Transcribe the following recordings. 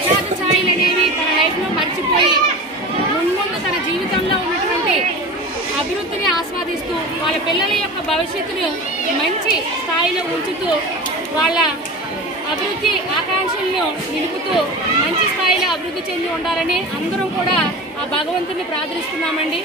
విషాద ఛాయలు అనేవి తన లైఫ్లో మర్చిపోయి ముందు తన జీవితంలో ఉన్నటువంటి అభివృద్ధిని ఆస్వాదిస్తూ వాళ్ళ పిల్లల యొక్క భవిష్యత్తును మంచి స్థాయిలో ఉంచుతూ వాళ్ళ అభివృద్ధి ఆకాంక్షలను నిలుపుతూ మంచి స్థాయిలో అభివృద్ధి చెంది ఉండాలని అందరం కూడా ఆ భగవంతుని ప్రార్థిస్తున్నామండి.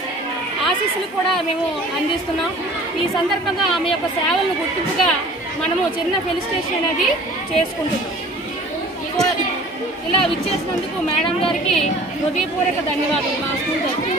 ఆశీస్సులు కూడా మేము అందిస్తున్నాం. ఈ సందర్భంగా ఆమె యొక్క సేవలను గుర్తింపుగా మనము చిన్న ఫెలిసిటేషన్ అనేది చేసుకుంటున్నాం. ఇలా విచ్చేసినందుకు మేడం గారికి హృదయపూర్వక ధన్యవాదాలు మా స్కూల్ తరఫున.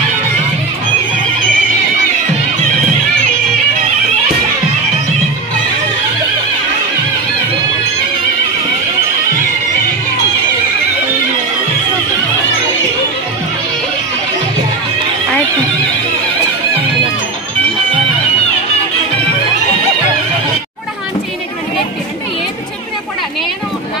నేను నా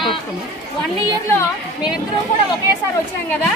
1 ఇయర్లో మేమిద్దరం కూడా ఒకేసారి వచ్చాం కదా.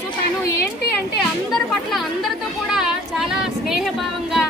సో తను ఏంటి అంటే అందరి పట్ల అందరితో కూడా చాలా స్నేహభావంగా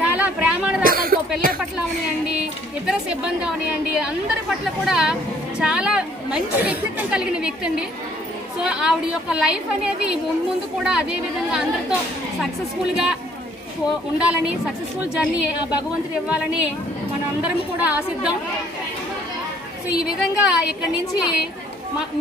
చాలా ప్రేమానురాగాలతో పిల్లల పట్ల అవనియండి ఇతర సిబ్బంది అవనియండి అందరి పట్ల కూడా చాలా మంచి వ్యక్తిత్వం కలిగిన వ్యక్తి అండి. సో ఆవిడ యొక్క లైఫ్ అనేది ముందు కూడా అదే విధంగా అందరితో సక్సెస్ఫుల్గా ఉండాలని సక్సెస్ఫుల్ జర్నీ ఆ భగవంతుడు ఇవ్వాలని మనం అందరం కూడా ఆశిద్దాం. సో ఈ విధంగా ఇక్కడి నుంచి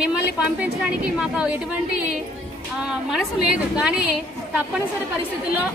మిమ్మల్ని పంపించడానికి మాకు ఎటువంటి మనసు లేదు, కానీ తప్పనిసరి పరిస్థితుల్లో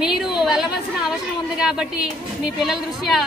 మీరు వెళ్ళవలసిన అవసరం ఉంది కాబట్టి మీ పిల్లల దృష్ట్యా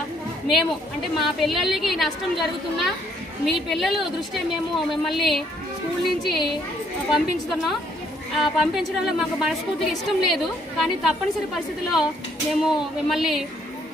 మేము అంటే మా పిల్లలకి నష్టం జరుగుతున్నా మీ పిల్లల దృష్ట్యా మేము మిమ్మల్ని స్కూల్ నుంచి పంపించుతున్నాం. పంపించడంలో మాకు మనస్ఫూర్తిగా ఇష్టం లేదు, కానీ తప్పనిసరి పరిస్థితుల్లో మేము మిమ్మల్ని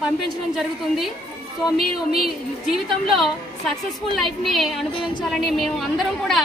పంపించడం జరుగుతుంది. సో మీరు మీ జీవితంలో సక్సెస్ఫుల్ లైఫ్ని అనుభవించాలని మేము అందరం కూడా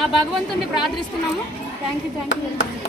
ఆ భగవంతుడిని ప్రార్థిస్తున్నాము. Thank you.